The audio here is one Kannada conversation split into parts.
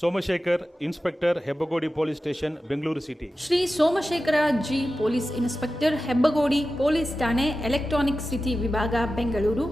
Somashekar, inspector, Hebbagodi police station, Bengaluru city. Shri Somashekara ji, police inspector, Hebbagodi police ಠಾಣೆ, ಎಲೆಕ್ಟ್ರಾನಿಕ್ ಸಿಟಿ ವಿಭಾಗ, ಬೆಂಗಳೂರು.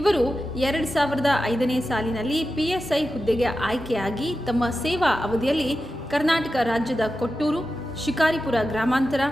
ಇವರು 2005ನೇ ಸಾಲಿನಲ್ಲಿ PSI ಹುದ್ದೆಗೆ ಆಯ್ಕೆಯಾಗಿ ತಮ್ಮ ಸೇವಾ ಅವಧಿಯಲ್ಲಿ ಕರ್ನಾಟಕ ರಾಜ್ಯದ ಕೊಟ್ಟೂರು, ಶಿಕಾರಿಪುರ ಗ್ರಾಮಾಂತರ,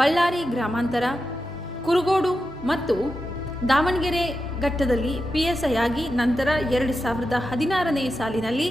ಬಳ್ಳಾರಿ ಗ್ರಾಮಾಂತರ, ಕುರುಗೋಡು ಮತ್ತು ದಾವಣಗೆರೆ ಘಟ್ಟದಲ್ಲಿ PSI ಆಗಿ ನಂತರ 2016ನೇ ಸಾಲಿನಲ್ಲಿ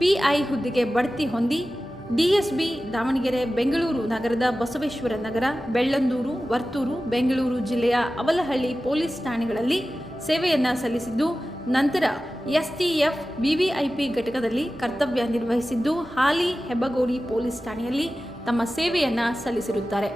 PI ಹುದ್ದೆಗೆ ಬಡ್ತಿ ಹೊಂದಿ DSB ದಾವಣಗೆರೆ, ಬೆಂಗಳೂರು ನಗರದ ಬಸವೇಶ್ವರ ನಗರ, ಬೆಳ್ಳಂದೂರು, ವರ್ತೂರು, ಬೆಂಗಳೂರು ಜಿಲ್ಲೆಯ ಅವಲಹಳ್ಳಿ ಪೊಲೀಸ್ ಠಾಣೆಗಳಲ್ಲಿ ಸೇವೆಯನ್ನು ಸಲ್ಲಿಸಿದ್ದು, ನಂತರ STF VVIP ಘಟಕದಲ್ಲಿ ಕರ್ತವ್ಯ ನಿರ್ವಹಿಸಿದ್ದು, ಹಾಲಿ ಹೆಬ್ಬಗೋಡಿ ಪೊಲೀಸ್ ಠಾಣೆಯಲ್ಲಿ ತಮ್ಮ ಸೇವೆಯನ್ನು ಸಲ್ಲಿಸಿರುತ್ತಾರೆ.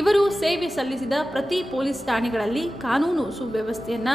ಇವರು ಸೇವೆ ಸಲ್ಲಿಸಿದ ಪ್ರತಿ ಪೊಲೀಸ್ ಠಾಣೆಗಳಲ್ಲಿ ಕಾನೂನು ಸುವ್ಯವಸ್ಥೆಯನ್ನು,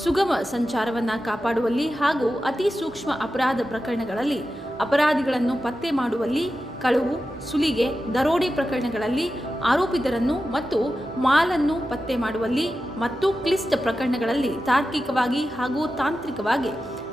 ಸುಗಮ ಸಂಚಾರವನ್ನು ಕಾಪಾಡುವಲ್ಲಿ ಹಾಗೂ ಅತಿ ಸೂಕ್ಷ್ಮ ಅಪರಾಧ ಪ್ರಕರಣಗಳಲ್ಲಿ ಅಪರಾಧಿಗಳನ್ನು ಪತ್ತೆ ಮಾಡುವಲ್ಲಿ, ಕಳವು, ಸುಲಿಗೆ, ದರೋಡೆ ಪ್ರಕರಣಗಳಲ್ಲಿ ಆರೋಪಿತರನ್ನು ಮತ್ತು ಮಾಲನ್ನು ಪತ್ತೆ ಮಾಡುವಲ್ಲಿ ಮತ್ತು ಕ್ಲಿಷ್ಟ ಪ್ರಕರಣಗಳಲ್ಲಿ ತಾರ್ಕಿಕವಾಗಿ ಹಾಗೂ ತಾಂತ್ರಿಕವಾಗಿ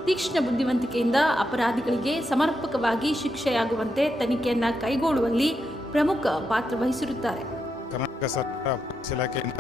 ತೀಕ್ಷ್ಣ ಬುದ್ಧಿವಂತಿಕೆಯಿಂದ ಅಪರಾಧಿಗಳಿಗೆ ಸಮರ್ಪಕವಾಗಿ ಶಿಕ್ಷೆಯಾಗುವಂತೆ ತನಿಖೆಯನ್ನು ಕೈಗೊಳ್ಳುವಲ್ಲಿ ಪ್ರಮುಖ ಪಾತ್ರ ವಹಿಸಿರುತ್ತಾರೆ. ಕರ್ನಾಟಕ ಸರ್ಕಾರ ಪೊಲೀಸ್ ಇಲಾಖೆಯಿಂದ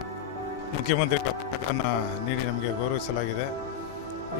ಮುಖ್ಯಮಂತ್ರಿಗಳ ಪದಕವನ್ನು ನೀಡಿ ನಮಗೆ ಗೌರವಿಸಲಾಗಿದೆ.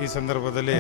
ಈ ಸಂದರ್ಭದಲ್ಲಿ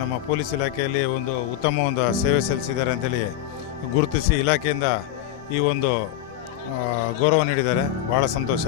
ನಮ್ಮ ಪೊಲೀಸ್ ಇಲಾಖೆಯಲ್ಲಿ ಒಂದು ಉತ್ತಮ ಸೇವೆ ಸಲ್ಲಿಸಿದ್ದಾರೆ ಅಂತೇಳಿ ಗುರುತಿಸಿ ಇಲಾಖೆಯಿಂದ ಈ ಒಂದು ಗೌರವ ನೀಡಿದ್ದಾರೆ. ಭಾಳ ಸಂತೋಷ.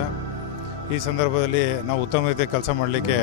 ಈ ಸಂದರ್ಭದಲ್ಲಿ ನಾವು ಉತ್ತಮ ರೀತಿ ಕೆಲಸ ಮಾಡಲಿಕ್ಕೆ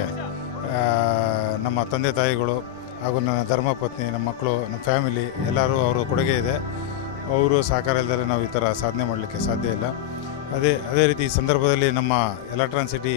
ನಮ್ಮ ತಂದೆ ತಾಯಿಗಳು ಹಾಗೂ ನನ್ನ ಧರ್ಮಪತ್ನಿ, ನಮ್ಮ ಮಕ್ಕಳು, ನಮ್ಮ ಫ್ಯಾಮಿಲಿ ಎಲ್ಲರೂ ಅವರ ಕೊಡುಗೆ ಇದೆ. ಅವರು ಸಹಕಾರ ಇಲ್ಲದೆ ನಾವು ಈ ಥರ ಸಾಧನೆ ಮಾಡಲಿಕ್ಕೆ ಸಾಧ್ಯ ಇಲ್ಲ. ಅದೇ ರೀತಿ ಈ ಸಂದರ್ಭದಲ್ಲಿ ನಮ್ಮ ಎಲೆಕ್ಟ್ರಾನಿಕ್ ಸಿಟಿ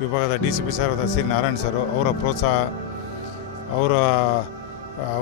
ವಿಭಾಗದ DCP sir Shri Narayan sir ಅವರ ಪ್ರೋತ್ಸಾಹ, ಅವರ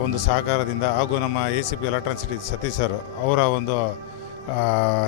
ಒಂದು ಸಹಕಾರದಿಂದ ಹಾಗೂ ನಮ್ಮ ACP electronic city Satish sir ಅವರ ಒಂದು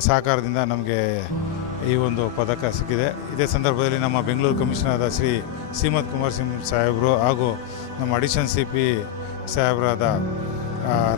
ಸಹಕಾರದಿಂದ ನಮಗೆ ಈ ಒಂದು ಪದಕ ಸಿಕ್ಕಿದೆ. ಇದೇ ಸಂದರ್ಭದಲ್ಲಿ ನಮ್ಮ ಬೆಂಗಳೂರು ಕಮಿಷನರ್ ಆದ ಶ್ರೀ ಶ್ರೀಮತ್ ಕುಮಾರ್ ಸಿಂಗ್ ಸಾಹೇಬರು ಹಾಗೂ ನಮ್ಮ ಅಡಿಷನಲ್ CP ಸಾಹೇಬರಾದ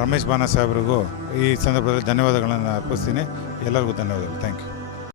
ರಮೇಶ್ ಬಾನಾ ಸಾಹೇಬ್ರಿಗೂ ಈ ಸಂದರ್ಭದಲ್ಲಿ ಧನ್ಯವಾದಗಳನ್ನು ಅರ್ಪಿಸ್ತೀನಿ. ಎಲ್ಲರಿಗೂ ಧನ್ಯವಾದಗಳು. Thank you.